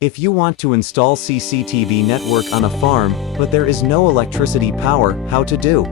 If you want to install CCTV network on a farm, but there is no electricity power, how to do?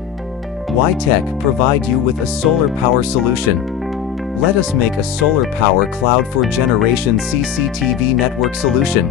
Wi-Tek provide you with a solar power solution. Let us make a solar power cloud for generation CCTV network solution.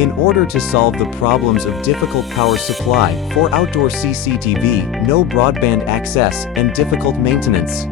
In order to solve the problems of difficult power supply for outdoor CCTV, no broadband access, and difficult maintenance,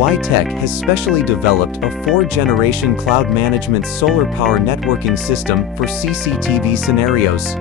Wi-Tek has specially developed a 4th-generation cloud management solar power networking system for CCTV scenarios.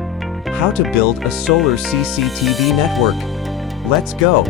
How to build a solar CCTV network? Let's go!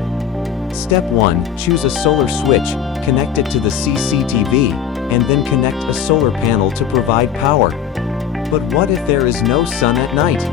Step 1. Choose a solar switch, connect it to the CCTV, and then connect a solar panel to provide power. But what if there is no sun at night?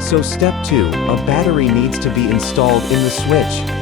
So step 2, a battery needs to be installed in the switch.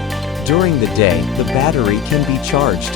During the day, the battery can be charged.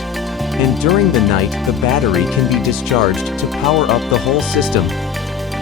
And during the night, the battery can be discharged to power up the whole system.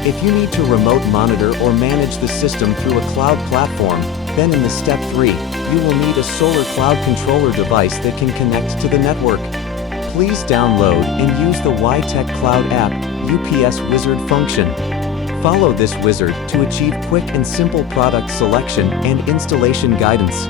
If you need to remote monitor or manage the system through a cloud platform, then in the step 3, you will need a solar cloud controller device that can connect to the network. Please download and use the Wi-Tek Cloud app, UPS Wizard function. Follow this wizard to achieve quick and simple product selection and installation guidance.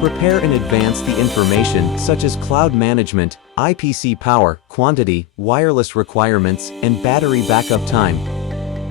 Prepare in advance the information such as cloud management, IPC power, quantity, wireless requirements, and battery backup time.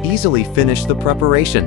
Easily finish the preparation.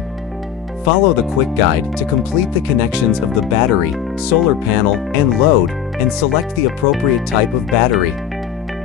Follow the quick guide to complete the connections of the battery, solar panel, and load, and select the appropriate type of battery.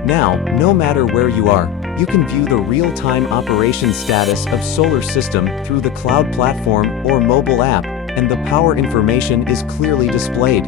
Now, no matter where you are, you can view the real-time operation status of solar system through the cloud platform or mobile app, and the power information is clearly displayed.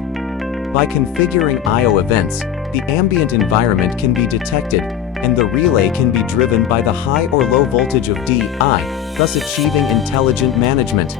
By configuring I/O events, the ambient environment can be detected, and the relay can be driven by the high or low voltage of DI, thus achieving intelligent management.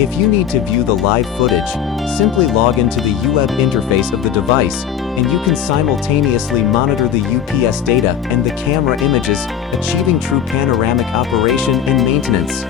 If you need to view the live footage, simply log into the UWeb interface of the device, and you can simultaneously monitor the UPS data and the camera images, achieving true panoramic operation and maintenance.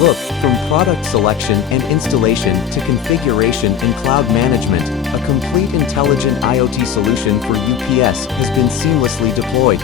Look, from product selection and installation to configuration and cloud management, a complete intelligent IoT solution for UPS has been seamlessly deployed.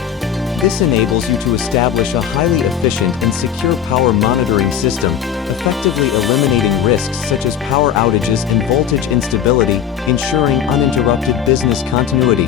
This enables you to establish a highly efficient and secure power monitoring system, effectively eliminating risks such as power outages and voltage instability, ensuring uninterrupted business continuity.